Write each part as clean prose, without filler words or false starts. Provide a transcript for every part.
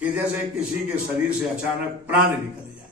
कि जैसे किसी के शरीर से अचानक प्राण निकल जाए,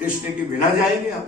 कृष्ण के बिना जाएंगे हम।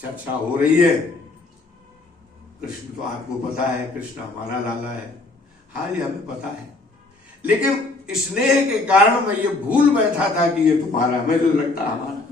चर्चा हो रही है, कृष्ण तो आपको पता है, कृष्ण हमारा लाला है। हाँ, ये हमें पता है, लेकिन स्नेह के कारण मैं ये भूल बैठा था कि ये तुम्हारा, मैं तो लगता हमारा।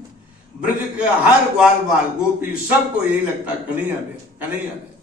ब्रज के हर ग्वाल बाल गोपी सबको यही लगता कन्हैया दे, कन्हैया दे।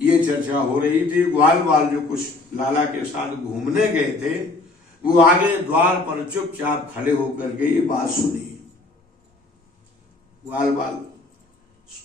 ये चर्चा हो रही थी। ग्वाल बाल जो कुछ लाला के साथ घूमने गए थे, वो आगे द्वार पर चुपचाप खड़े होकर के ये बात सुनी। ग्वाल बाल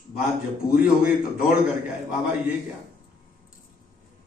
बात जब पूरी हो गई तो दौड़ करके आए, बाबा ये क्या,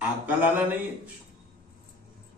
आपका लाला नहीं है?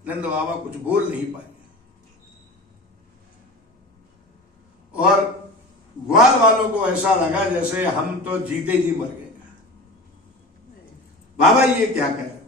नंद बाबा कुछ बोल नहीं पाए और ग्वाल वालों को ऐसा लगा जैसे हम तो जीते जी मर गए। बाबा ये क्या करे,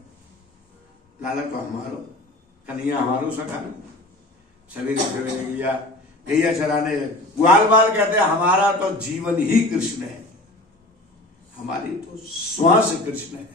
लाला तो हमारो, कन्हैया हमारो सका। सवेरे सवेरे गैया चराने, ग्वाल बाल कहते हैं हमारा तो जीवन ही कृष्ण है, हमारी तो श्वास कृष्ण है।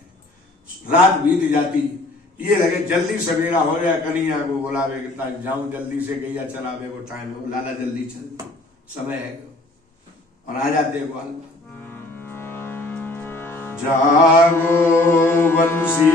रात बीत जाती, ये लगे जल्दी सवेरा हो जाए, कन्हैया को बुलावे, कितना जाऊं जल्दी से, गैया चलावे को टाइम हो, लाला जल्दी चल, समय है, और आ जाते ग्वाल बाल। जागो बंसी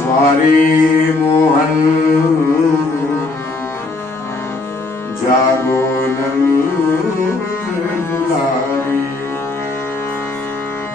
वारे मोहन, जागो नंद दुलारी,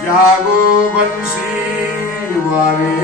जागो बंसी वारे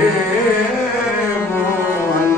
मोहन,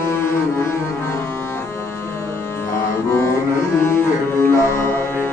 जागो नंद दुलारी।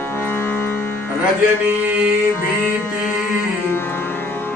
रजनी बीती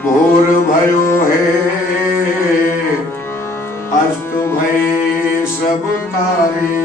भोर भयो है, अस्त भय सब तारे,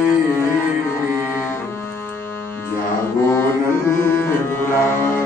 जागो नंद दुलारे।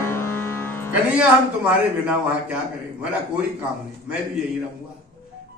कन्हैया हम तुम्हारे बिना वहां क्या करें, मेरा कोई काम नहीं, मैं भी यही रहूंगा।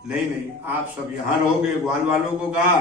नहीं नहीं, आप सब यहाँ रहोगे। ग्वाल वालों को कहा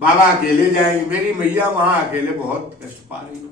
बाबा अकेले जाएंगे, मेरी मैया वहां अकेले बहुत कष्ट पा रही हो,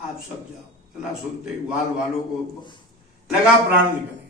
आप सब जाओ। इतना सुनते ग्वाल वालों को लगा प्राण निकलेगा।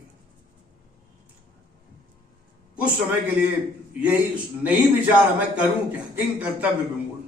कुछ समय के लिए यही नहीं विचार मैं करूं क्या, किंग कर्तव्य विमूढ़।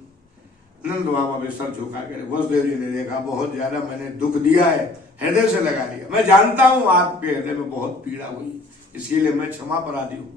नंद बाबा में सर झुका कर वसुदेव जी ने देखा बहुत ज्यादा मैंने दुख दिया है, हृदय से लगा लिया। मैं जानता हूं आपके हृदय में बहुत पीड़ा हुई, इसके लिए मैं क्षमा अपराधी हूं,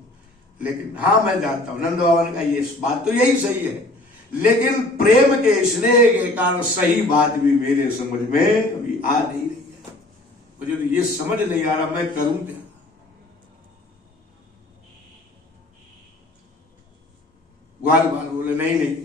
लेकिन हाँ मैं जानता हूं। नंद बाबा ने कहा ये बात तो यही सही है, लेकिन प्रेम के स्नेह के कारण सही बात भी मेरे समझ में अभी आ नहीं रही है, मुझे तो ये समझ नहीं आ रहा मैं करूं क्या। ग्वाल बाल बोले नहीं नहीं,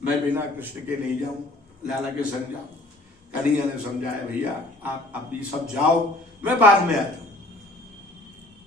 मैं बिना कृष्ण के नहीं जाऊं, लाला के संग जाऊं। कन्हैया ने समझाया भैया आप अभी सब जाओ, मैं बाद में आता हूं।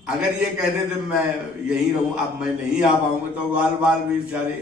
अगर ये कह देते मैं यहीं रहूं, अब मैं नहीं आ पाऊंगा, तो ग्वाल बाल भी बेचारे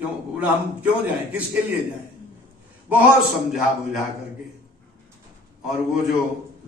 क्यों, बोला हम क्यों जाएं, किसके लिए जाएं। बहुत समझा बुझा करके, और वो जो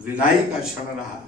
विदाई का क्षण रहा,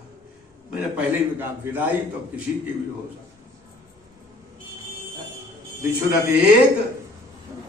मैंने पहले भी कहा विदाई तो किसी की भी हो सकती, विछुड़त एक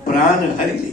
प्राण हरि ले।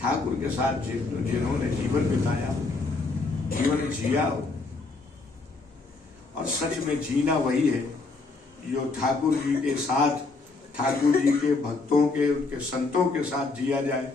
ठाकुर के साथ जिन्होंने जीवन बिताया, जीवन जिया हो, और सच में जीना वही है जो ठाकुर जी के साथ, ठाकुर जी के भक्तों के, उनके संतों के साथ जिया जाए।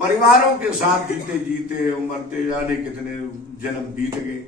परिवारों के साथ जीते जीते उमरते जाने कितने जन्म बीत गए,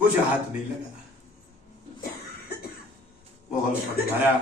कुछ हाथ नहीं लगा। बहुत समझाया।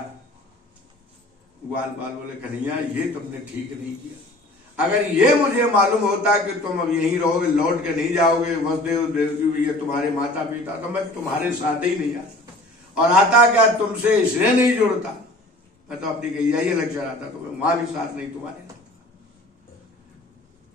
ग्वाल बाल बोले कन्हैया ये तुमने ठीक नहीं किया, अगर ये मुझे मालूम होता कि तुम अब यहीं रहोगे, लौट के नहीं जाओगे, वसुदेव देवकी ये तुम्हारे माता पिता, तो मैं तुम्हारे साथ ही नहीं आता, और आता क्या तुमसे इसलिए नहीं जुड़ता, मैं तो अपनी गैया ही अलग चलाता, तो मैं वहां भी साथ नहीं तुम्हारे।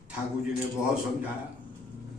ठाकुर जी ने बहुत समझाया।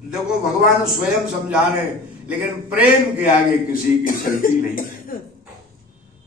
देखो भगवान स्वयं समझा रहे, लेकिन प्रेम के आगे किसी की चलती नहीं है।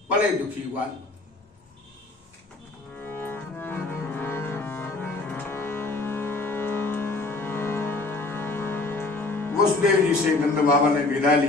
बड़े दुखी ग्वाल। वसुदेव जी से नंद बाबा ने विदा ली,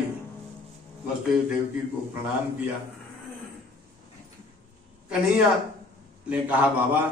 वसुदेव देवकी को प्रणाम किया। कन्हैया ने कहा बाबा,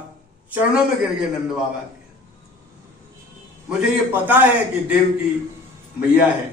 चरणों में गिर गए नंद बाबा के, मुझे ये पता है कि देव की मैया है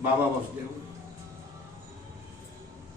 बाबा वसुदेव,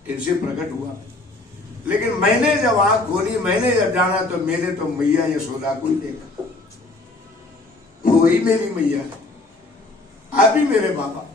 इनसे प्रकट हुआ। लेकिन मैंने जब आंख खोली, मैंने जब जाना, तो मेरे तो मैया यशोदा को ही देखा। वही मेरी मैया है, आप ही मेरे बाबा।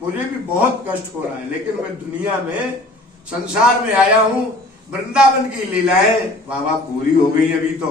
मुझे भी बहुत कष्ट हो रहा है, लेकिन मैं दुनिया में, संसार में आया हूं। वृंदावन की लीलाएं बाबा पूरी हो गई। अभी तो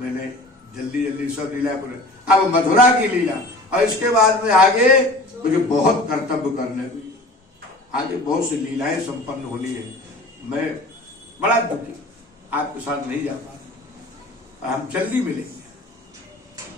मैंने जल्दी जल्दी सब लीला पूरे, अब मथुरा की लीला, और इसके बाद में आगे मुझे बहुत कर्तव्य करने हुए, आगे बहुत सी लीलाएं संपन्न होनी है। मैं बड़ा दुखी, आपके साथ नहीं जा पा रहा। हम जल्दी मिलेंगे।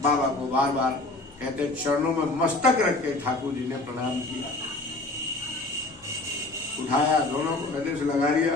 बाबा को बार बार कहते, चरणों में मस्तक रख के ठाकुर जी ने प्रणाम किया, उठाया, दोनों को हृदय से लगा लिया।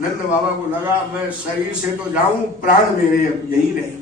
नंद बाबा को लगा मैं शरीर से तो जाऊं, प्राण मेरे यही रहे।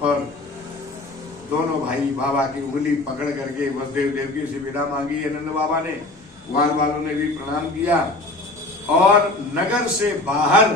और दोनों भाई बाबा की उंगली पकड़ करके वसुदेव देवकी से विदा मांगी है नंद बाबा ने। ग्वाल वालों ने भी प्रणाम किया और नगर से बाहर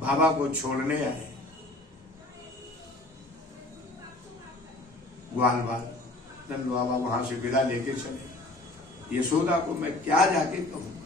बाबा को छोड़ने आए। ग्वाल वाल नंद बाबा वहां से विदा लेके चले। यशोदा को मैं क्या जाके कहूंगा।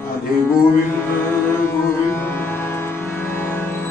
राधे गोविंद गोविंद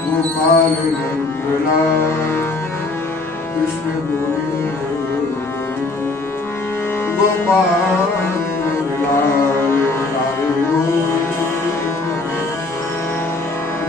गोपाल नंदलाल कृष्ण गोविंद गोपाल नंदलाल। राधे गोविंद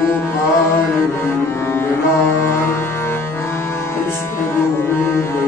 गोपाल नंदलाल कृष्ण गोविंद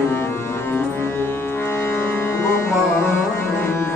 गोपाल नंदलाल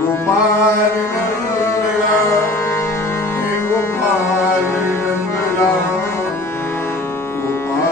गोपाल नंदलाल गोपाल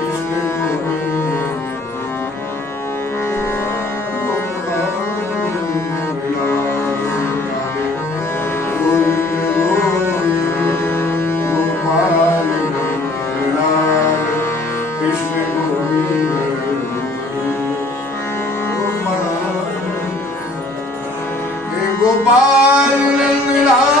गोपाल नंदलाल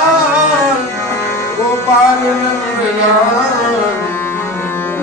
गोपाल नंदलाल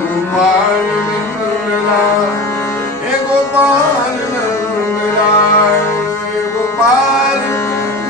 गोपाल नंदलाल हे गोपाल नंदलाल गोपाल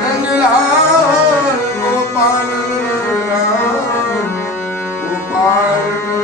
नंदलाल गोपाल नंदलाल गोपाल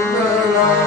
नंदलाल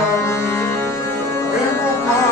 हे गोपाल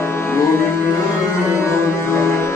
नंदलाल गोपाल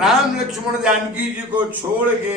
राम लक्ष्मण जानकी जी को छोड़ के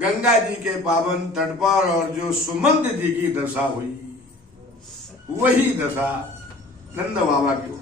गंगा जी के पावन तट पर और जो सुमंत जी की दशा हुई, वही दशा नंद बाबा की हो।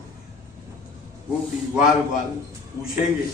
गोपी ग्वाल ग्वाल पूछेंगे,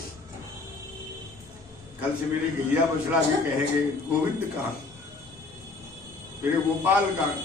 कल से मेरे गैया बछड़ा भी कहेंगे गोविंद कहाँ, मेरे गोपाल कहाँ।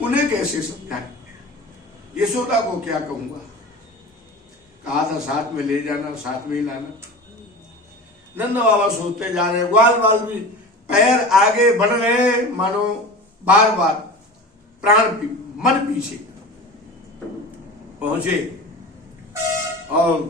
उन्हें कैसे समझाएं? यशोदा को क्या कहूंगा? कहा था साथ में ले जाना, साथ में ही लाना। नंद बाबा सोचते जा रहे, ग्वाल बाल भी पैर आगे बढ़ रहे, मानो बार बार मन पीछे पहुंचे। और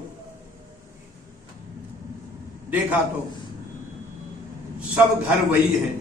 देखा तो सब घर वही है,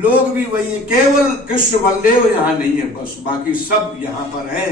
लोग भी वही है, केवल कृष्ण बलदेव यहां नहीं है, बस बाकी सब यहां पर है।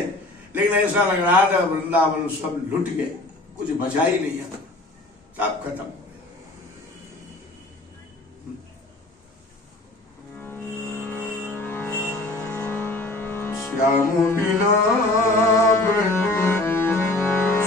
लेकिन ऐसा लग रहा था वृंदावन सब लुट गए, कुछ बचा ही नहीं है, सब खत्म। श्याम बिना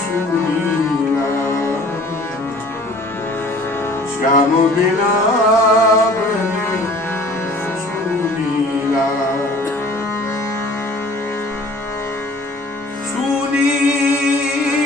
सुनीला, श्याम बिना सुनीला, सुनी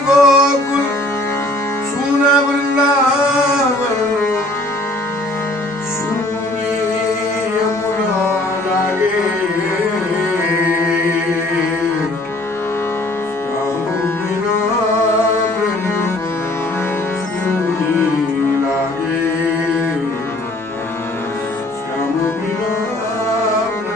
गोकुल सुन वृंदावन, सुनी यमुना लागे,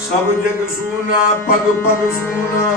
सब जग सुना, पग पग सुना,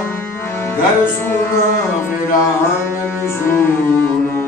घर सुना, मेरा आंगन सुनो,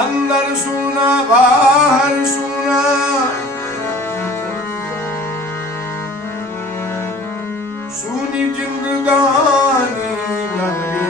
अंदर सुना, बाहर सुना, सुनी जिंदगानी लगे,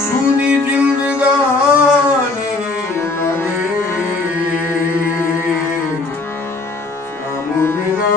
सुनी जिंदगानी लगे, श्याम बिना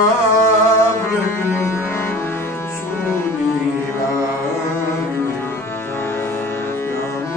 सुनीला, श्याम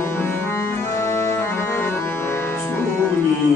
सुनीला।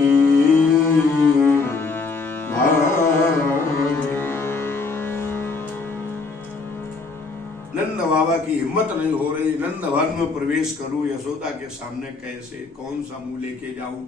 नंद बाबा की हिम्मत नहीं हो रही, नंद वन में प्रवेश करूं, यशोदा के सामने कैसे, कौन सा मुंह लेके जाऊं।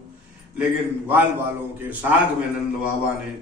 लेकिन बाल बालों के साथ में नंद बाबा ने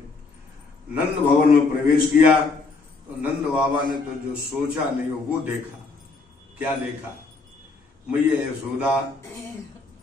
नंद भवन में प्रवेश किया, तो नंद बाबा ने तो जो सोचा नहीं वो देखा। क्या देखा? मैया यशोदा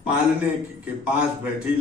पालने के पास बैठी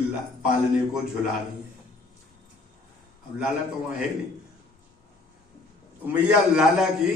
पालने को झुला रही है। अब लाला तो वहां है नहीं, तो मैया लाला की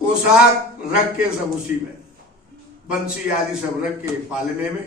पोशाक रख के सब उसी में, बंसी आदि सब रख के पालने में,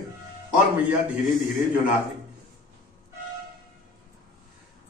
और मैया धीरे धीरे झुला रही।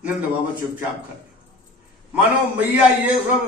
नंद बाबा चुपचाप खड़े, मानो मैया ये सब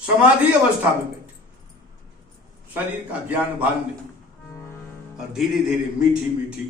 समाधि अवस्था में बैठे, शरीर का ज्ञान भान नहीं, और धीरे धीरे मीठी मीठी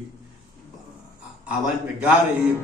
आवाज में गा रही है।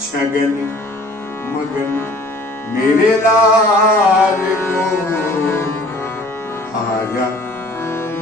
छगन मगन मेरे लाल को आजा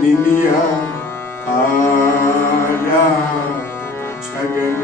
निंदिया, आजा छगन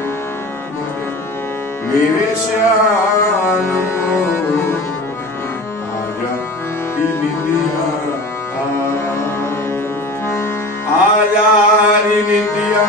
मगन मेरे श्याम को आजा निंदिया, आजा निंदिया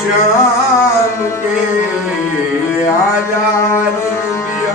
श्याम के, आजा निंदिया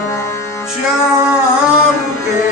श्याम के,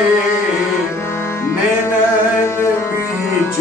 नैनन बीच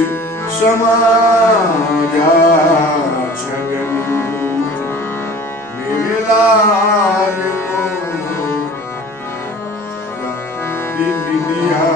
समा जा छगन मेरे लाल को निंदिया,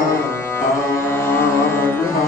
आजा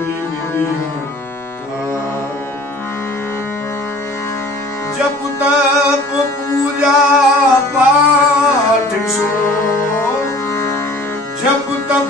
निंदिया। जप तप पूजा पाठ सो, जप तप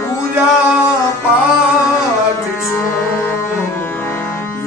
पूजा पाठ सो,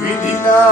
विधि ना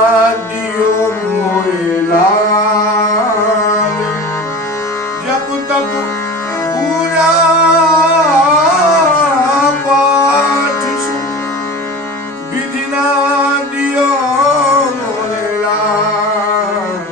दियो मोए लाल। जप तप पूजा पाठ सो, विधि ना दियो मोए लाल।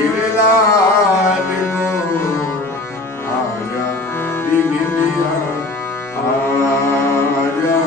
मेरे लाल को आजा दीनिया, आजा आजा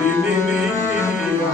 दीनिया।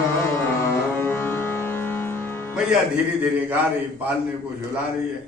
भैया धीरे धीरे गा रही, पालने को झुला रही है।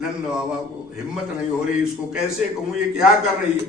नंद बाबा को हिम्मत नहीं हो रही, इसको कैसे कहूं ये क्या कर रही है।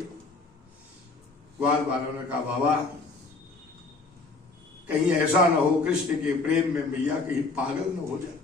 ग्वाल वालों ने कहा बाबा कहीं ऐसा न हो कृष्ण के प्रेम में मैया कहीं पागल न हो जाए,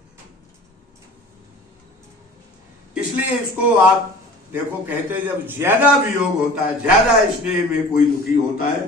इसलिए इसको आप देखो कहते हैं जब ज्यादा वियोग होता है, ज्यादा स्नेह में कोई दुखी होता है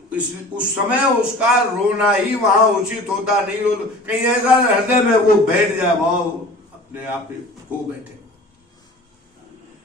तो उस समय उसका रोना ही वहां उचित होता नहीं हो, कहीं ऐसा हृदय में वो बैठ जाए, भाव अपने आप खो बैठे,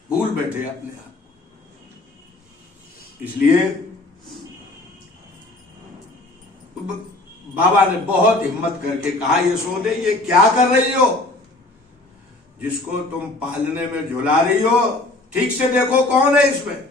भूल बैठे अपने आप। इसलिए बाबा ने बहुत हिम्मत करके कहा यशोदे ये क्या कर रही हो, जिसको तुम पालने में झुला रही हो ठीक से देखो कौन है इसमें।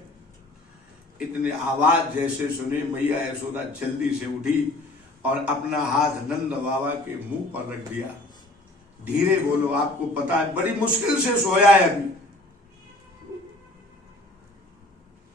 इतने आवाज जैसे सुने मैया यशोदा जल्दी से उठी और अपना हाथ नंद बाबा के मुंह पर रख दिया। धीरे बोलो, आपको पता है बड़ी मुश्किल से सोया है अभी,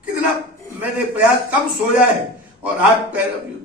कितना मैंने प्रयास कब सोया है, और आप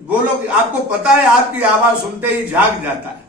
बोलो कि आपको पता है आपकी आवाज सुनते ही जाग जाता है।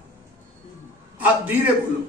आप धीरे बोलो।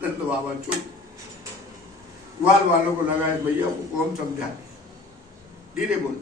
नंद बाबा चुप। ग्वाल वालों को लगा है भैया को कौन समझा, धीरे बोलो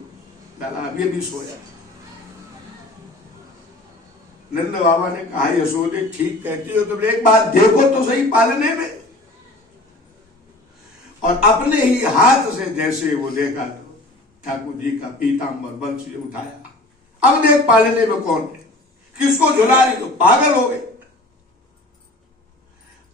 लाला अभी भी सोया। नंद बाबा ने कहा यशोदे ठीक कहती हो, तुम एक बात देखो तो सही पालने में। और अपने ही हाथ से जैसे वो देखा ठाकुर जी का पीताम्बर बंश उठाया, अब देख पालने में कौन है, किसको झुला रही हो, पागल हो गए।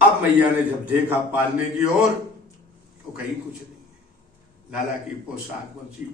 अब मैया ने जब देखा पालने की ओर तो कहीं कुछ नहीं है, लाला की पोशाक बंशी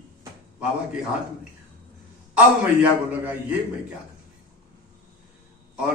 बाबा के हाथ में। अब मैया को लगा ये मैं क्या कर रही हूं, और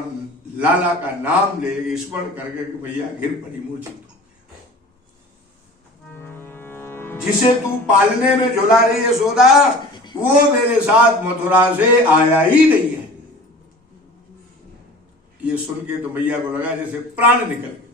लाला का नाम ले स्मरण करके कि मैया गिर पड़ी मूर्छित। जिसे तू पालने में झुला रही है यशोदा, वो मेरे साथ मथुरा से आया ही नहीं है। ये सुन के तो मैया को लगा जैसे प्राण निकल गए।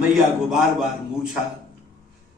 मैया को बार बार मूर्छा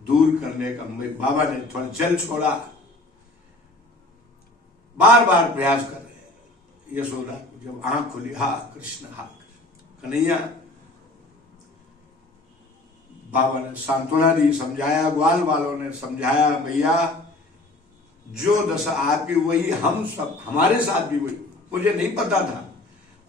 दूर करने का बाबा ने थोड़ा जल छोड़ा, बार बार प्रयास कर रहे हैं। यशोदा जब आंख खुली, हा कृष्ण हा कन्हैया, बाबा ने सांत्वना दी, समझाया, ग्वाल वालों ने समझाया भैया जो दशा आपकी वही हम सब, हमारे साथ भी वही, मुझे नहीं पता था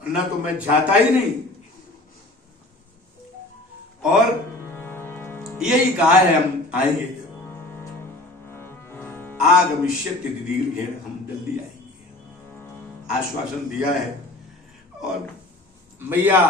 वरना तो मैं जाता ही नहीं। और यही कहा है हम आएंगे, आगमिष्यति दीर्घेण, हम जल्दी आएंगे, आश्वासन दिया है। और मैया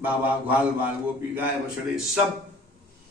बाबा ग्वाल बाल गोपी गाय बछड़े सब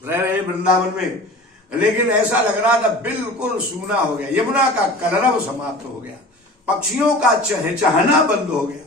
रह रहे वृंदावन में, लेकिन ऐसा लग रहा था बिल्कुल सूना हो गया, यमुना का कलरव समाप्त हो गया, पक्षियों का चहचहाना बंद हो गया,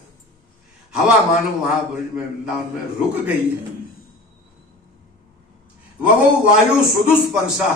हवा मानो वहां ब्रज में वृंदावन में रुक गई है। वह वायु सुदुस्पर्शा,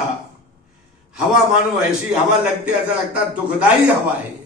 हवा मानो ऐसी हवा लगती, ऐसा लगता दुखदाई हवा है।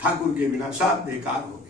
ठाकुर के बिना सब बेकार हो गए।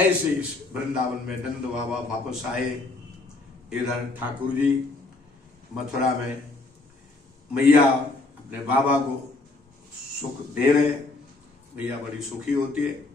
ऐसे इस वृंदावन में नंद बाबा वापस आए, इधर ठाकुर जी मथुरा में मैया अपने बाबा को सुख दे रहे, मैया बड़ी सुखी होती है।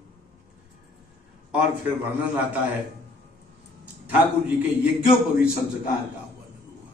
और फिर वर्णन आता है ठाकुर जी के यज्ञोपवीत संस्कार का वर्णन हुआ।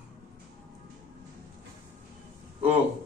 तो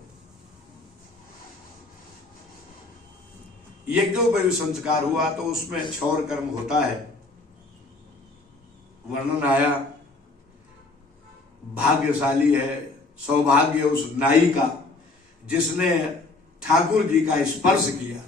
यज्ञोपवीत संस्कार हुआ तो उसमें क्षौर कर्म होता है। वर्णन आया भाग्यशाली है, सौभाग्य उस नाई का जिसने ठाकुर जी का स्पर्श किया।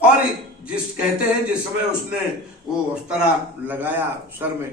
और जिस कहते हैं जिस समय उसने वो उस तरह लगाया सर में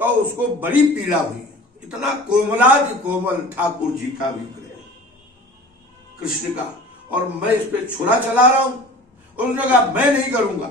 तो उसको बड़ी पीड़ा हुई। इतना कोमलादि कोमल ठाकुर जी का विग्रह कृष्ण का, और मैं इस पे छुरा चला रहा हूं। उसने कहा मैं नहीं करूंगा।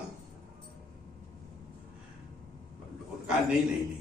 कहा नहीं नहीं नहीं,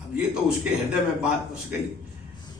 अब ये तो उसके हृदय में बात बस गई।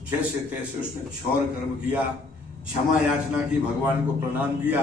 जैसे तैसे उसने क्षौर कर्म किया, क्षमा याचना की, भगवान को प्रणाम किया।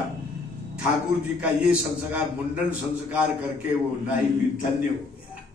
ठाकुर जी का ये संस्कार, मुंडन संस्कार करके वो नाई भी धन्य हो गया।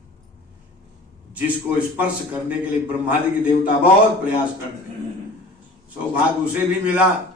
जिसको स्पर्श करने के लिए ब्रह्मादि के देवता बहुत प्रयास करते हैं, सौभाग्य उसे भी मिला।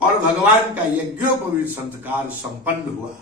और भगवान का यज्ञोपवीत संस्कार संपन्न हुआ।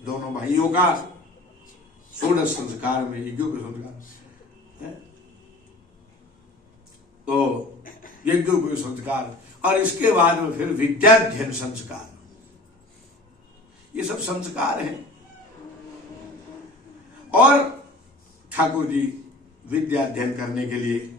दोनों भाइयों का 16 संस्कार में यज्ञोपवीत संस्कार, तो यज्ञोपवीत संस्कार, और इसके बाद में फिर विद्याध्ययन संस्कार। ये सब संस्कार हैं। और ठाकुर जी विद्या अध्ययन करने के लिए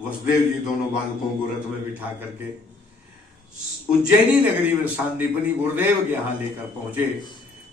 वसुदेव जी दोनों बालकों को रथ में बिठा करके उज्जैनी नगरी में सांदीपनी गुरुदेव के यहां लेकर पहुंचे।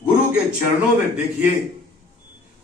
गुरु के चरणों में देखिए,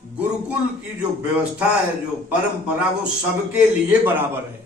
गुरुकुल की जो व्यवस्था है, जो परंपरा, वो सबके लिए बराबर है।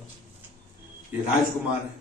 ये राजकुमार है,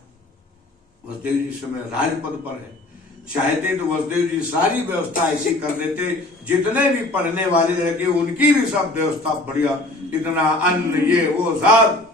वसुदेव जी इस समय राजपद पर है। चाहते तो वसुदेव जी सारी व्यवस्था ऐसी कर देते, जितने भी पढ़ने वाले लड़के उनकी भी सब व्यवस्था बढ़िया, इतना अन्न ये वो सब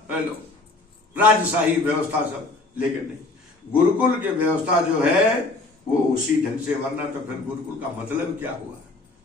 राजशाही व्यवस्था सब। लेकिन नहीं, गुरुकुल की व्यवस्था जो है वो उसी ढंग से, वरना तो फिर गुरुकुल का मतलब क्या हुआ।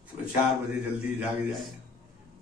तो 4 बजे जल्दी जाग जाए,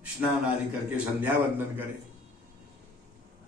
स्नान आदि करके संध्या वंदन करे,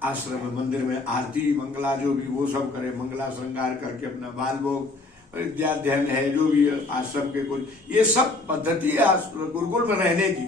आश्रम में मंदिर में आरती मंगला जो भी वो सब करे, मंगला श्रृंगार करके अपना बाल भोग, विद्याध्ययन है जो भी आश्रम के कुछ, ये सब पद्धति है गुरुकुल में रहने की।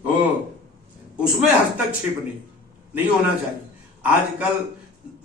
तो उसमें हस्तक्षेप नहीं होना चाहिए। आजकल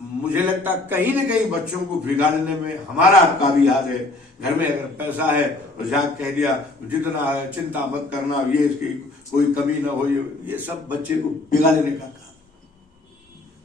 मुझे लगता कहीं न कहीं बच्चों को बिगाड़ने में हमारा आपका भी हाथ है। घर में अगर पैसा है तो जाके कह दिया जितना है चिंता मत करना, ये इसकी कोई कमी ना हो, ये सब बच्चे को बिगाड़ने का काम।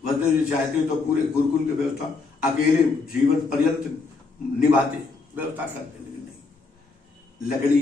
वसुदेव जी चाहते तो पूरे गुरुकुल की व्यवस्था अकेले जीवन पर्यंत निभाते, व्यवस्था करते, लेकिन नहीं। लकड़ी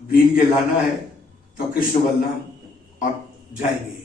बीन के लाना है तो कृष्ण बलराम और जाएंगे।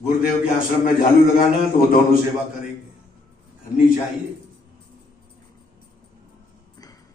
गुरुदेव के आश्रम में झाड़ू लगाना है तो वो दोनों सेवा करेंगे, करनी चाहिए।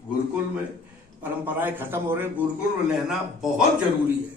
गुरुकुल में परंपराएं खत्म हो रही, गुरुकुल में रहना बहुत जरूरी है।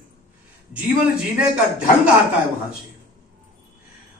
जीवन जीने का ढंग आता है वहां से।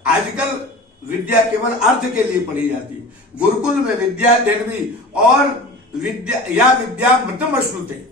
आजकल विद्या केवल अर्थ के लिए पढ़ी जाती है। गुरुकुल में विद्या अध्ययन भी, और विद्या मृतम अश्नुते,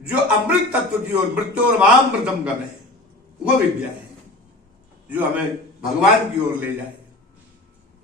जो अमृत तत्व की ओर, मृत्यु और महामृतम गम है, वो विद्या है जो हमें भगवान की ओर ले जाए।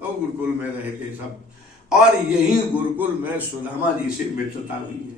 तो गुरुकुल में रहते सब, और यही गुरुकुल में सुदामा जी से मित्रता हुई है।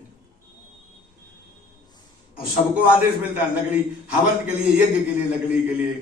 और सबको आदेश मिलता है, लकड़ी हवन के लिए, यज्ञ के लिए, लकड़ी के लिए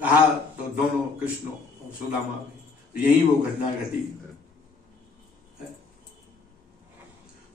कहा तो दोनों कृष्ण और सुदामा, यही वो घटना घटी।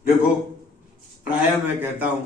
देखो, प्राय मैं कहता हूं,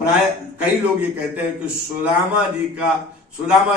प्राय कई लोग ये कहते हैं कि सुदामा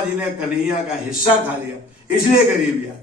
जी ने कन्हैया का हिस्सा खा लिया इसलिए गरीबी आ गई।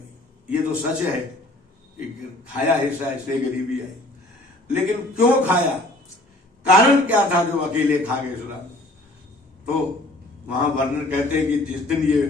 ये तो सच है कि खाया हिस्सा इसलिए गरीबी आई, लेकिन क्यों खाया, कारण क्या था जो अकेले खा गए सुदामा। तो वहां वर्णन कहते हैं कि जिस दिन ये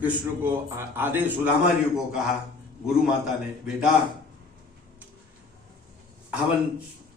कृष्ण को आदेश सुदामा जी को कहा गुरु माता ने, बेटा हवन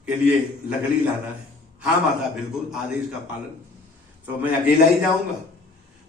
के लिए लकड़ी लाना है। हाँ माता, बिल्कुल आदेश का पालन। तो मैं अकेला ही जाऊंगा।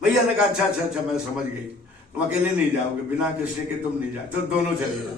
भैया ने कहा अच्छा मैं समझ गई, तुम अकेले नहीं जाओगे, बिना कृष्ण के तुम नहीं जाओ, तो दोनों चले जाओ।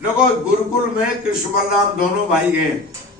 देखो, गुरुकुल में कृष्ण बलराम दोनों भाई गए,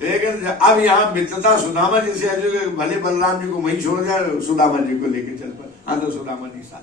लेकिन अब यहाँ मित्रता सुदामा जी से है, भले बलराम जी को वहीं छोड़ जाए, सुदामा जी को लेके चल पड़े। हाँ, तो सुदामा जी साथ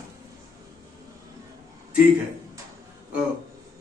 ठीक है, तो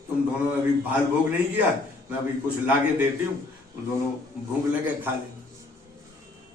तुम दोनों ने अभी बाल भोग नहीं किया, मैं अभी कुछ लाके देती हूँ, तुम दोनों भूख लगे खा लेना।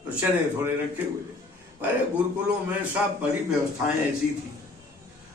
तो चने थोड़े रखे हुए थे। अरे गुरुकुलों में सब बड़ी व्यवस्थाएं ऐसी थी,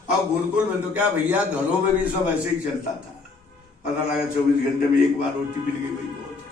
और गुरुकुल में तो क्या भैया, घरों में भी सब ऐसे ही चलता था। पता लगा 24 घंटे में एक बार रोटी मिल गई, वही बहुत है।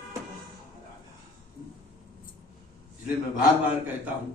इसलिए मैं बार बार कहता हूं,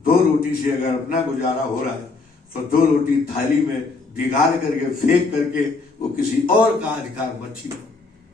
2 रोटी से अगर अपना गुजारा हो रहा है तो 2 रोटी थाली में बिगाड़ करके फेंक करके वो किसी और का अधिकार मत छीनो,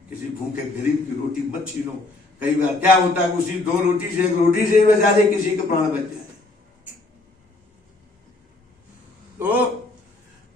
किसी भूखे गरीब की रोटी मत छीनो। कई बार क्या होता है, उसी 2 रोटी से, 1 रोटी से ही बचा दे, किसी के प्राण बच जाए। तो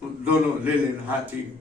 दोनों ले लेना, हाँ ठीक।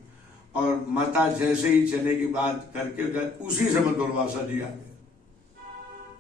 और माता जैसे ही चने की बात करके उसी समय दुर्वासा जी आ गए।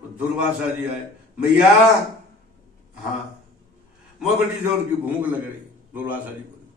तो दुर्वासा जी आए, मैया हाँ, मैं बड़ी जोर की भूख लग रही। दुर्वासा जी बोले,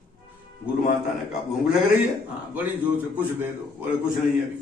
गुरु माता ने कहा भूख लग रही है? हाँ, बड़ी जोर से, कुछ दे दो। बोले कुछ नहीं अभी।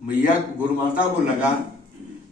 मैया गुरु माता को लगा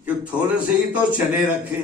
कि थोड़े से ही तो चने रखे,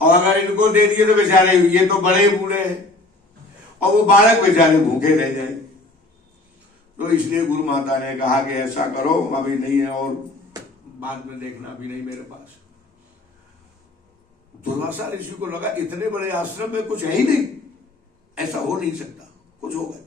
और अगर इनको दे दिए तो बेचारे, ये तो बड़े बूढ़े हैं और वो बालक बेचारे भूखे रह जाए। तो इसलिए गुरु माता ने कहा कि ऐसा करो, अभी नहीं है और बाद में देखना, अभी नहीं मेरे पास। दुर्वासा ऋषि को लगा इतने बड़े आश्रम में कुछ है ही नहीं, ऐसा हो नहीं सकता, कुछ होगा।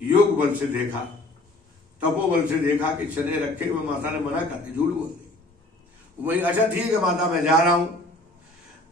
योग बल से देखा, तपोबल से देखा कि चने रखे हुए, माता ने मना कर दी, झूठ बोल दी। वही, अच्छा ठीक है माता मैं जा रहा हूं,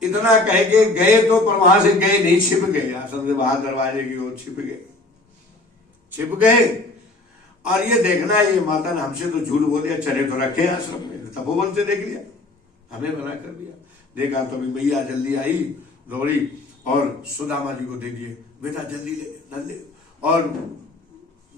इतना कह के गए तो, पर वहां से गए नहीं, छिप गए आश्रम से बाहर, दरवाजे की ओर छिप गए। और ये देखना, ये माता ने हमसे तो झूठ बोल दिया, चने तो रखे आश्रम में, तपोबल से देख लिया, हमें मना कर दिया। देखा तो अभी मैया जल्दी आई, दौड़ी और सुदामा जी को दे दिए, बेटा जल्दी ले, और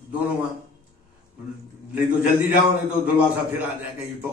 दोनों वहां, नहीं तो जल्दी जाओ, नहीं तो दुर्वासा फिर आ जाएगा। ये तो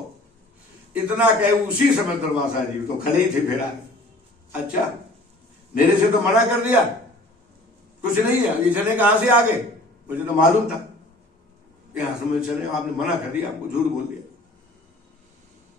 इतना कहे उसी समय दुर्वासा जी तो खड़े ही थे, फिर आ, अच्छा मेरे से तो मना कर दिया, कुछ नहीं है, ये चने कहां से आ गए? मुझे तो मालूम था यहाँ समय चले, आपने मना कर दिया, हमको झूठ बोल दिया।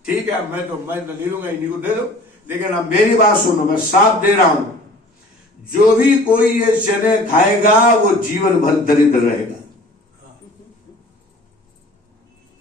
ठीक है, मैं तो नहीं लूंगा, इन्हीं को दे दो, लेकिन अब मेरी बात सुनो, मैं साफ दे रहा हूं, जो भी कोई ये चने खाएगा वो जीवन भर दरिद्र रहेगा।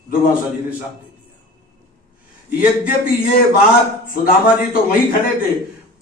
दुर्वासा जी ने साफ दे दिया। यद्यपि ये बात सुदामा जी तो वहीं खड़े थे,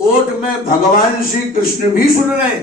ओट में भगवान श्री कृष्ण भी सुन रहे,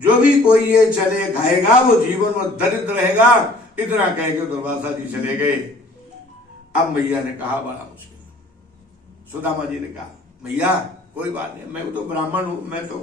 जो भी कोई ये चने खाएगा वो जीवन में दरिद्र रहेगा। इतना कह के दुर्वासा जी चले गए। अब मैया ने कहा बड़ा मुश्किल, सुदामा जी ने कहा मैया कोई बात नहीं, मैं तो ब्राह्मण हूं, मैं तो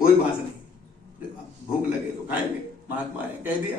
कोई बात नहीं, भूख लगे तो खाएंगे, महात्मा ने कह दिया।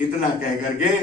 इतना कह करके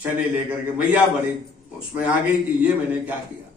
चने लेकर के मैया बड़ी उसमें आ गई कि ये मैंने क्या किया।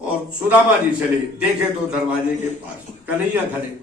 और सुदामा जी चले, देखे तो दरवाजे के पास कन्हैया खड़े,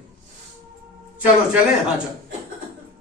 चलो चले, हाँ चलो।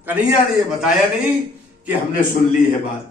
कन्हैया ने ये बताया नहीं कि हमने सुन ली है बात,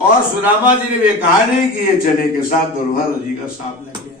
और सुदामा जी ने ये कहा नहीं कि ये चने के साथ दुर्वासा जी का सांप लग गया।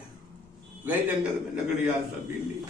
गए जंगल में, लकड़ियां सब बीन ली।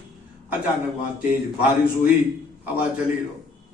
अचानक वहां तेज बारिश हुई, हवा चली,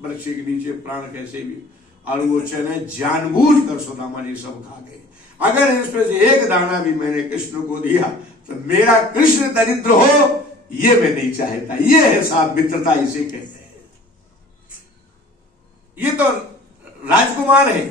वृक्ष के नीचे प्राण कैसे भी, और वो चने जानबूझकर सुदामा जी सब खा गए। अगर इसमें से एक दाना भी मैंने कृष्ण को दिया तो मेरा कृष्ण दरिद्र हो, ये मैं नहीं चाहता। ये है साथ मित्रता, इसे कहते हैं। ये तो राजकुमार है,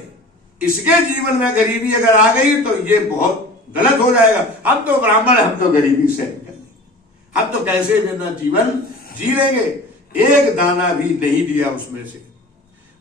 इसके जीवन में गरीबी अगर आ गई तो ये बहुत गलत हो जाएगा। हम तो ब्राह्मण हैं, हम तो गरीबी सहन कर लेंगे, हम तो कैसे भी अपना जीवन जी लेंगे। एक दाना भी नहीं दिया उसमें से।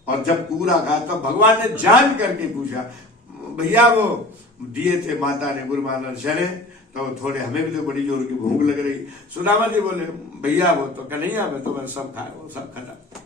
और जब पूरा कहा तो भगवान ने जान करके पूछा, भैया वो दिए थे माता ने, गुरु माता चले, तो थोड़े हमें भी तो बड़ी जोर की भूख लग रही। सुदामा जी बोले भैया वो तो कन्हैया में तो मैं सब खाया, वो सब खत्म,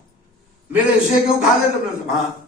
मेरे हिस्से क्यों खा ले तुमने? हाँ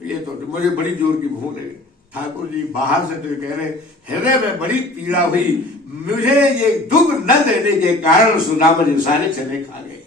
ये तो मुझे बड़ी जोर की भूख लगी। ठाकुर जी बाहर से तो कह रहे, हृदय में बड़ी पीड़ा हुई, मुझे ये दुख न देने के कारण सुदामा जी सारे चने खा गए,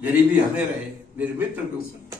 गरीबी हमें रहे, मेरे मित्र के ऊपर।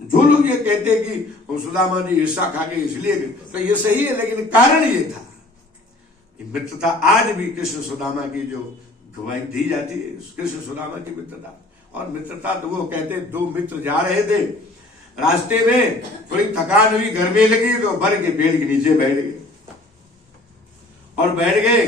जो लोग ये कहते कि सुदामा जी हिस्सा खा गए इसलिए, तो ये सही है, लेकिन कारण ये था कि मित्रता आज भी कृष्ण सुदामा की जो गवाही दी जाती है, कृष्ण सुदामा की मित्रता। और मित्रता तो वो कहते, दो मित्र जा रहे थे, रास्ते में थोड़ी थकान हुई, गर्मी लगी, तो बर के पेड़ के नीचे बैठ गए। और बैठ गए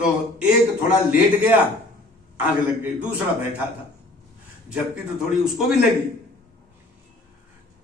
तो एक थोड़ा लेट गया, आग लग गई, दूसरा बैठा था, झपकी तो थोड़ी उसको भी लगी।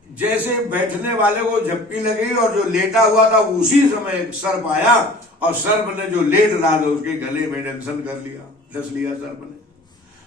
जैसे बैठने वाले को झपकी लगी और जो लेटा हुआ था उसी समय एक सर्प आया, और सर्प ने जो लेट रहा था उसके गले में दंशन कर लिया, डस लिया सर्प ने।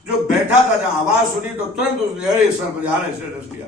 जो बैठा था, जब आवाज सुनी तो तुरंत उसने अरे सर्प जा रहा है, इसे डस लिया।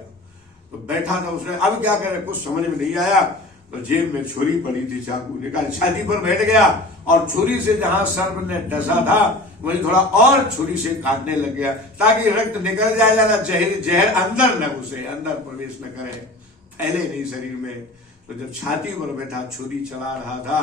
तो बैठा था उसने, अब क्या करे, कुछ समझ में नहीं आया, तो जेब में छुरी पड़ी थी, चाकू निकाल छाती पर बैठ गया, और छुरी से जहां सर्प ने डसा था वहीं थोड़ा और छुरी से काटने लग गया, ताकि रक्त निकल जाए, ज्यादा जहर अंदर न घुसे, अंदर प्रवेश न करे, फैले नहीं शरीर में। तो जब छाती पर बैठा छुरी चला रहा था,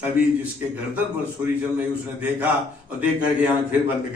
तभी जिसके गर्दन पर छुरी चल रही उसने देखा, और देख करके आंख फिर बंद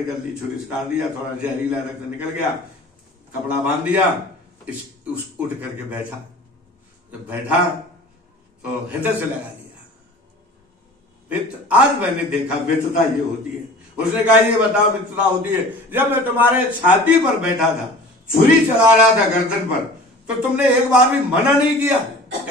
कर ली, छुरी से काट दिया, थोड़ा जहरीला रक्त निकल गया, कपड़ा बांध दिया, उठ करके बैठा। जब बैठा तो हृदय से लगा लिया, आज मैंने देखा मित्रता ये होती है। उसने कहा ये बताओ मित्रता होती है, जब मैं तुम्हारे छाती पर बैठा था, छुरी चला रहा था गर्दन पर, तो तुमने एक बार भी मना नहीं किया।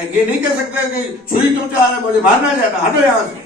ये नहीं कह सकते कि छुरी तुम चला रहे, मुझे मारना चाहता, हटो यहां से।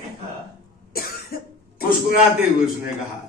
मुस्कुराते हुए उसने कहा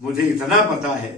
मुझे इतना पता है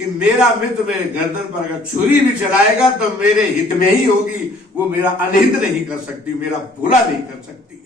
कि मेरा मित्र मेरे गर्दन पर अगर छुरी भी चलाएगा तो मेरे हित में ही होगी, वो मेरा अनहित नहीं कर सकती, मेरा बुरा नहीं कर सकती।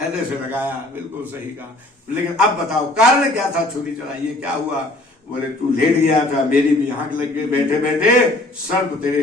ऐसे से लगाया, बिल्कुल सही कहा। लेकिन अब बताओ कारण क्या था छुरी चलाई, क्या हुआ? बोले तू लेट गया था, मेरी भी आंख लग गई, बैठे बैठे सर्प तेरे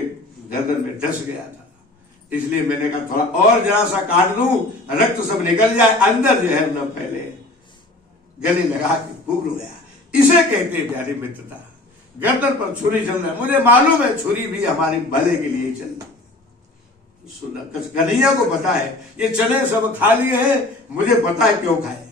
गर्दन में डस गया था, इसलिए मैंने कहा थोड़ा और जरा सा काट दूं, रक्त सब निकल जाए, अंदर जहर न फैले। गले लगा के फूक गया। इसे कहते हैं प्यारी मित्रता। गर्दन पर छुरी चल रहा है, मुझे मालूम है छुरी भी हमारे भले के लिए चल रही। सुना कन्हैया को पता है ये चने सब खा लिए हैं, मुझे पता है क्यों खाए।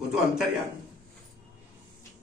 वो तो अंतर्यामी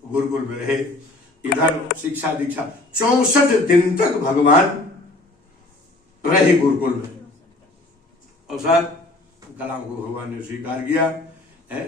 गुरुकुल में रहे, इधर शिक्षा दीक्षा 64 दिन तक भगवान रहे गुरुकुल में, और साथ कलाम को भगवान ने स्वीकार किया है।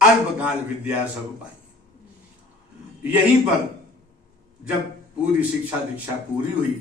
अल्पकाल विद्या सब पाई। यहीं पर जब पूरी शिक्षा दीक्षा पूरी हुई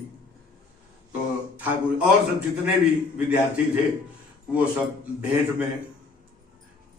तो ठाकुर और सब जितने भी विद्यार्थी थे वो सब भेंट में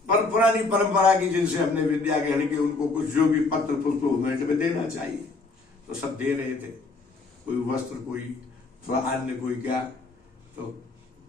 पुरानी परंपरा की जिनसे हमने विद्या ग्रहण की उनको कुछ जो भी पत्र पुष्प भेंट में देना चाहिए तो सब दे रहे थे। कोई वस्त्र, कोई थोड़ा अन्य, कोई क्या। तो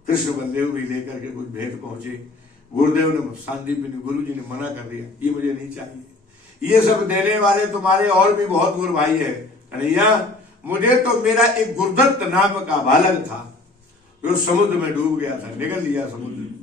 कृष्ण बलदेव भी लेकर के कुछ भेंट पहुंचे। गुरुदेव ने, सांदीपनि गुरु जी ने मना कर दिया, ये मुझे नहीं चाहिए, ये सब देने वाले तुम्हारे और भी बहुत गुरु भाई है। कन्हैया मुझे तो मेरा एक गुरुदत्त नाम का बालक था जो समुद्र में डूब गया था, निकल लिया समुद्र में,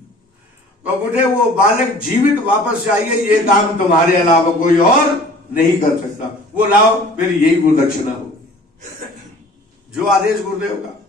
तो मुझे वो बालक जीवित वापस चाहिए, ये काम तुम्हारे अलावा कोई और नहीं कर सकता, वो लाओ, मेरी यही गुरुदक्षिणा होगी। जो आदेश गुरुदेव का,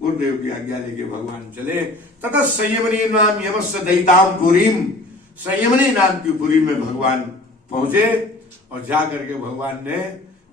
गुरुदेव की आज्ञा लेके भगवान चले। तथा संयमनी नाम यमस्य दैताम पुरीम, संयमनी नाम की पुरी में भगवान पहुंचे और जाकर के भगवान ने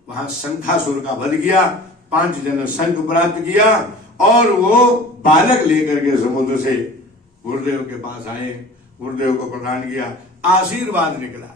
वहां शंखासुर का वध किया, 5 जन शंख प्राप्त किया और वो बालक लेकर के समुद्र से गुरुदेव के पास आए, गुरुदेव को प्रदान किया, आशीर्वाद निकला।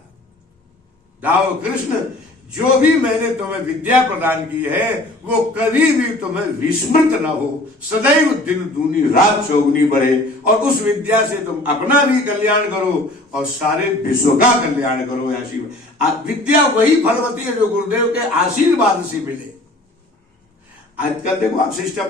जाओ कृष्ण, जो भी मैंने तुम्हें विद्या प्रदान की है वो कभी भी तुम्हें विस्मृत न हो, सदैव दिन दूनी रात चौगुनी बढ़े, और उस विद्या से तुम अपना भी कल्याण करो और सारे विश्व का कल्याण करो। आशीर्वाद, विद्या वही फलवती है जो गुरुदेव के आशीर्वाद से मिले। आजकल देखो आप सिस्टम,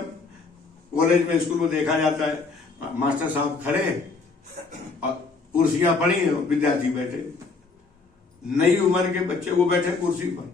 कॉलेज में, स्कूल में देखा जाता है, मास्टर साहब खड़े और कुर्सियां पड़ी हैं, विद्यार्थी बैठे, नई उम्र के बच्चे वो बैठे कुर्सी पर,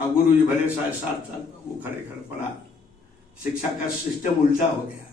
अब गुरु जी भले 60 साल वो खड़े खड़े पढ़ा। शिक्षा का सिस्टम उल्टा हो गया।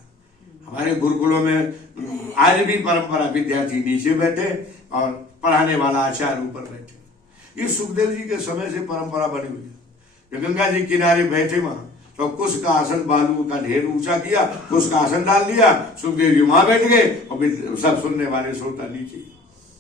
हमारे गुरुकुलों में आज भी परंपरा, विद्यार्थी नीचे बैठे और पढ़ाने वाला आचार्य ऊपर बैठे। ये सुखदेव जी के समय से परंपरा बनी हुई है। गंगा जी किनारे बैठे वहां तो कुश का आसन, बालू का ढेर ऊंचा किया, कुश का आसन डाल दिया, सुखदेव जी वहां बैठ गए और सब सुनने वाले श्रोता नीचे।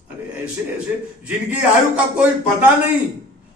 अरे ऐसे ऐसे जिनकी आयु का कोई पता नहीं,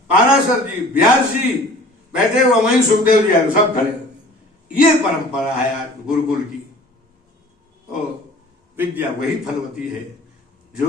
पाराशर जी, व्यास जी बैठे हुए, वहीं सुखदेव जी आए, सब खड़े। ये परंपरा है आज गुरुकुल की। तो विद्या वही फलवती है जो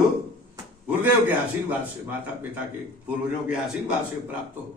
गुरुदेव के आशीर्वाद से, माता पिता के, पूर्वजों के आशीर्वाद से प्राप्त हो।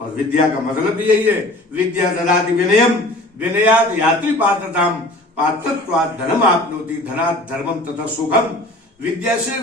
और विद्या का मतलब भी यही है, विद्या ददाति विनयम, विनयाद यात्री पात्रताम, पात्रत्वात् धर्म आपनोति, धनात् धर्मम तथा सुखम। विद्या से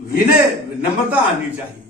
विनय, नम्रता आनी चाहिए।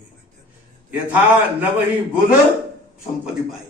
यथा नवहि बुध संपत्ति पाए,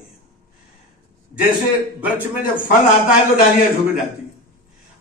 जैसे वृक्ष में जब फल आता है तो डालियां झुक जाती है,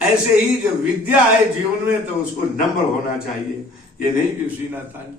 ऐसे ही जब विद्या है जीवन में तो उसको नम्र होना चाहिए। ये नहीं कि सीना तान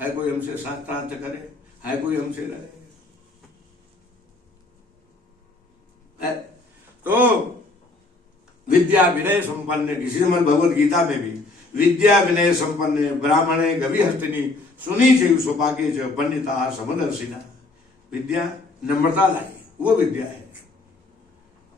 है, कोई हमसे शास्त्रार्थ करे, है कोई हमसे लड़े। तो विद्या विनय संपन्न, किसी समय भगवत गीता में भी विद्या विनय संपन्न ब्राह्मणे गवि हस्तिनी सुनी चे सुपाके च पंडिता समदर्शिना। विद्या नम्रता लाई, वो विद्या है।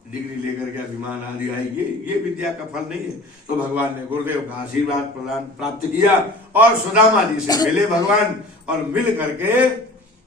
डिग्री लेकर के अभिमान आदि आई, ये विद्या का फल नहीं है। तो भगवान ने गुरुदेव का आशीर्वाद प्रदान प्राप्त किया और सुदामा जी से मिले भगवान, और मिल करके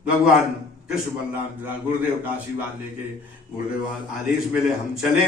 भगवान कृष्ण बलराम गुरुदेव का आशीर्वाद लेके, गुरुदेव आदेश मिले हम चले,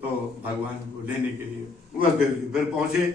तो भगवान को लेने के लिए बस फिर पहुंचे,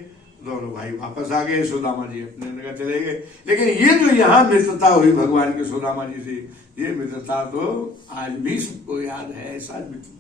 दोनों भाई वापस आ गए, सुदामा जी अपने जगह चले गए। लेकिन ये जो यहाँ मित्रता हुई भगवान के सुदामा जी से, ये मित्रता तो आज भी सबको याद है, ऐसा मित्र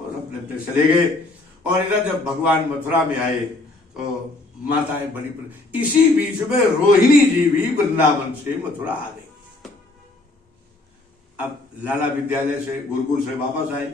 और अपने अपने चले गए। और इधर जब भगवान मथुरा में आए तो माताएं बड़ी इसी बीच में रोहिणी जी भी वृंदावन से मथुरा आ गई। अब लाला विद्यालय से गुरुकुल से वापस आए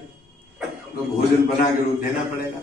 तो भोजन बना के रोज देना पड़ेगा,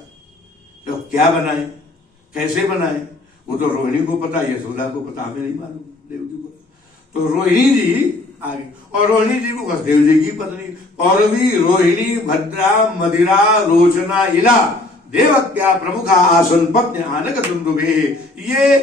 तो क्या बनाए कैसे बनाए वो तो रोहिणी को पता, यशोदा को पता, हमें नहीं मालूम, देवकी को। तो रोहिणी जी आ गई और रोहिणी जी को वसुदेव जी की पत्नी पौरवी रोहिणी भद्रा मदिरा रोचना इला देवक्या प्रमुखा आसन पत्नी आनक दुंदुभे, ये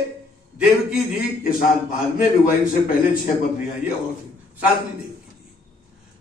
देवकी जी के साथ बाद में भी हुआ, इनसे पहले 6 पत्नियां ये और थी, 7वीं देवकी जी।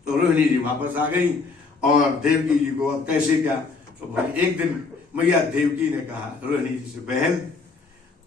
तो रोहिणी जी वापस आ गई और देवकी जी को अब कैसे क्या, तो भाई एक दिन मैया देवकी ने कहा रोहिणी जी से, बहन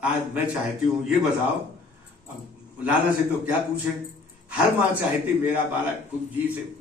आज मैं चाहती हूँ ये बताओ, अब लाला से तो क्या पूछे, हर माँ चाहती मेरा बालक खूब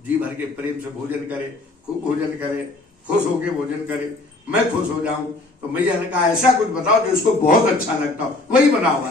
जी भर के प्रेम से भोजन करे, खूब भोजन करे, खुश होके भोजन करे, मैं खुश हो जाऊं। तो मैया ने कहा ऐसा कुछ बताओ जो इसको बहुत अच्छा लगता हो, वही बनाओ।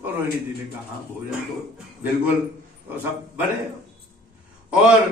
और रोहिणी जी ने कहा हाँ भोजन तो बिल्कुल तो सब बने, और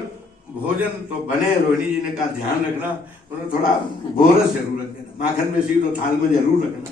भोजन तो बने। रोहिणी जी ने कहा ध्यान रखना, उन्हें थोड़ा गोरस जरूर रख देना, माखन में सी तो थाल में जरूर रखना,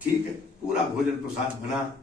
ठीक है। पूरा भोजन प्रसाद बना,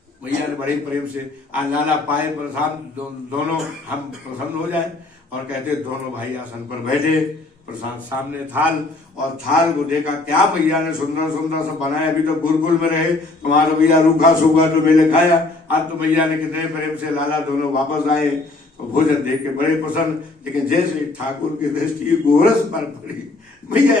मैया ने बड़े प्रेम से लाला पाए प्रसाद, दोनों हम प्रसन्न हो जाए, और कहते दोनों भाई आसन पर बैठे, प्रसाद सामने थाल, और थाल को देखा क्या मैया ने सुंदर सुंदर सब बनाया, अभी तो गुरुकुल में रहे, तुम्हारा भैया रूखा सूखा तो मैंने खाया, आज तो मैया ने कितने प्रेम से लाला दोनों वापस आए, तो भोजन देख के बड़े पसंद। लेकिन जैसे ठाकुर की दृष्टि गोरस पर पड़ी, मैया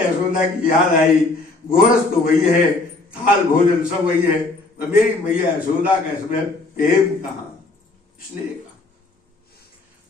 यशोदा की याद आई, गोरस तो वही है, थाल भोजन सब वही है, तो मेरी मैया यशोदा का इसमें प्रेम कहां, स्नेह कहां।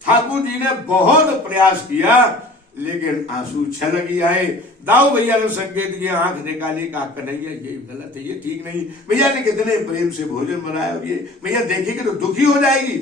ठाकुर जी ने बहुत प्रयास किया लेकिन आंसू छलक ही आए। दाऊ भैया ने संकेत किया, आंख निकाली, कहा कन्हैया ये गलत है, ये ठीक नहीं, भैया ने कितने प्रेम से भोजन बनाया, और ये भैया देखेगी तो दुखी हो जाएगी।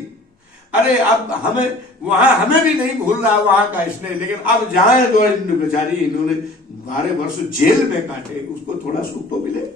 अरे अब हमें वहां हमें भी नहीं भूल रहा वहां का स्नेह, लेकिन अब जाए तो बेचारी इन्होंने 12 वर्ष जेल में काटे, उसको थोड़ा सुख तो मिले,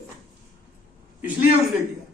इसलिए उसने किया।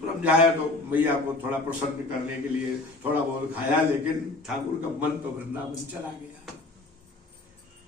तो अब जाया तो मैया को थोड़ा प्रसन्न करने के लिए थोड़ा बहुत खाया, लेकिन ठाकुर का मन तो वृंदावन चला गया।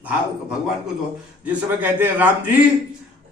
भाव भगवान को तो जिस समय कहते हैं राम जी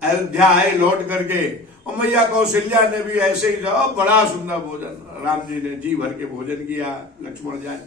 अयोध्या आए लौट करके, और मैया कौशल्या ने भी ऐसे ही बड़ा सुंदर भोजन, राम जी ने जी भर के भोजन किया, लक्ष्मण जान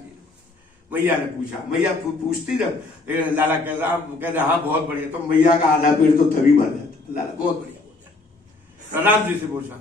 मैया ने पूछा, मैया पूछती जब लाला कहते हाँ बहुत बढ़िया, तो मैया का आधा पेट तो तभी भर जाता, लाला बहुत बढ़िया भोजन। राम जी से पूछा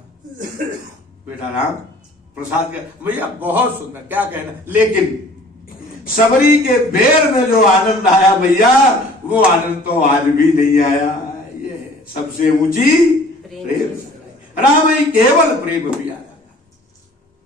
बेटा राम प्रसाद का, मैया बहुत सुंदर, क्या कहना, लेकिन सबरी के बेर में जो आनंद आया भैया, वो आनंद तो आज भी नहीं आया। ये सबसे ऊंची प्रेम, राम ही केवल प्रेम भी आया,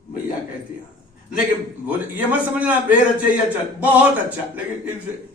भैया कहती है। लेकिन ये मत समझना बेर अच्छा ही अच्छा, बहुत अच्छा, लेकिन इनसे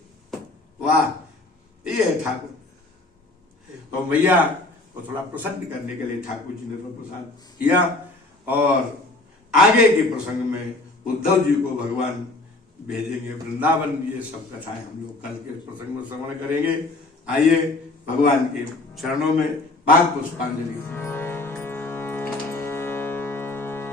वाह, ये है ठाकुर। तो भैया को थोड़ा प्रसन्न करने के लिए ठाकुर जी ने तो प्रसाद किया। और आगे के प्रसंग में उद्धव जी को भगवान भेजेंगे वृंदावन, ये सब कथाएं हम लोग कल के प्रसंग में श्रवण करेंगे। आइए भगवान के चरणों में पाद पुष्पांजलि।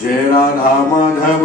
जय राधा माधव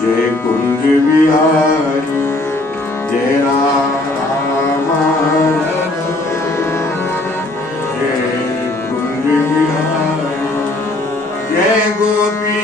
जय कुंज बिहारी, जय राधा माधव जय कुंज बिहारी, जय गोपी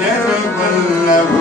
जन वल्लभ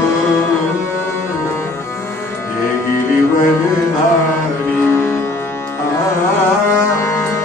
जय गिरिवरधारी,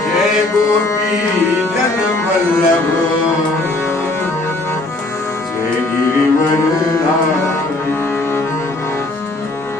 जय गोपी जन वल्लभ जय गिरिवरधारी,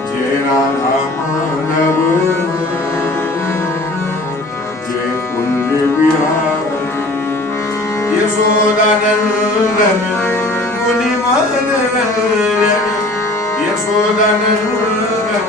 जय राधा माधव जय कुंज बिहारी, यशोदानंदन मुनि मनोरंजन, यशोदानंदन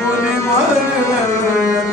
मुनि मनोरंजन,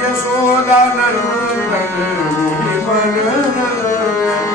यशोदानंदन मुनि मनोरंजन,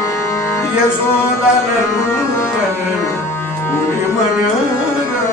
यशोदानंदन मुनि मनोरंजन।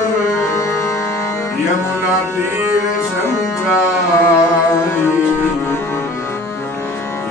यमुना तीर संचारी,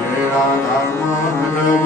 ये राधा माधव,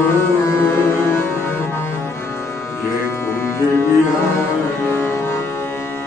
ये कुंज विहारी,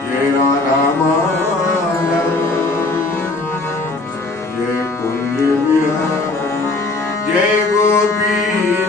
ये राधा माधव, ये कुंज विहारी, जय गोपी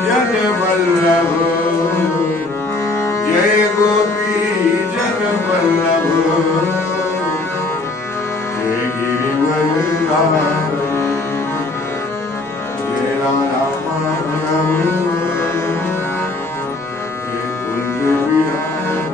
जन वल्लभ, जय गोपी जन वल्लभ, जय गिरिवल्लभ, जय राधा माधव, जय कुंज विहारी,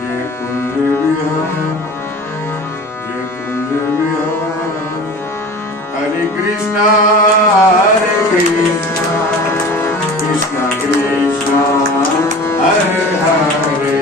जय कुंज विहारी, जय कुंज विहारी। हरे कृष्णा कृष्णा कृष्णा हरे हरे,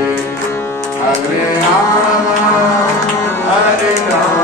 हरे राम राम राम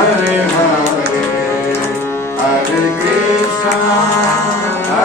हरे हरे, हरे कृष्णा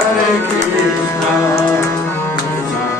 कृष्णा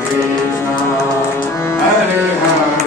कृष्णा हरे हरे,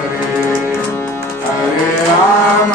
हरे Ram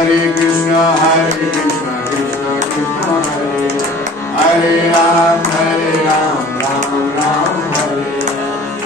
Hare Krishna, Krishna Krishna Hare, Hare Ram, Ram Ram Hare,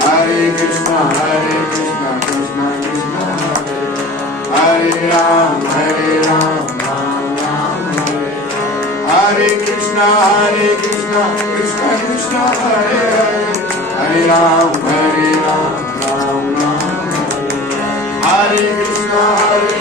Hare Krishna, Krishna Krishna Hare, Hare Ram, Ram Ram Hare, Hare Krishna, Krishna Krishna Hare, Hare Ram, Ram Ram Hare, Hare Krishna,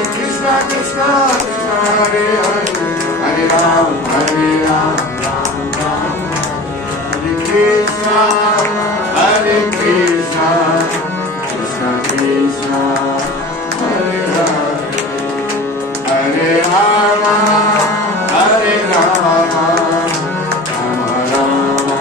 Krishna Krishna Hare Hare, Hare Ram, Ram Ram Hare, Krishna, Krishna Krishna Hare Hare, Hare Rama, Rama Rama,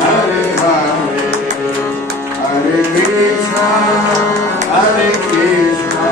Hare Hare, Hare Krishna,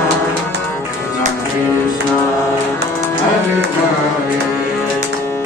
Krishna Krishna Hare Hare,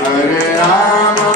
Hare Rama,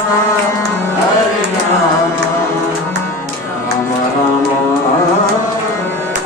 Rama Rama,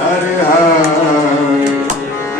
Hare Hare.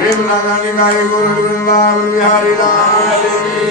Prem Nagani Gai Guru Vrindavan Bihari Lal Ki,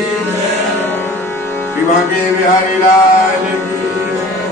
Vibhage Bihari Lal Ki,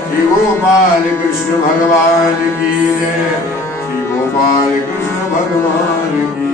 Shri Gopal Krishna Bhagavan Ki, Shri Gopal Krishna Bhagavan Ki,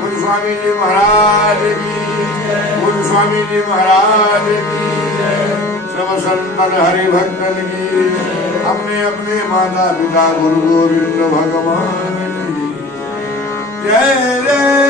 Guru Swami Ji Maharaj Ki, Guru Swami Ji Maharaj Ki, सब संतन हरि भक्तन की, अपने अपने माता पिता गुरु गोविंद भगवान की जय जय।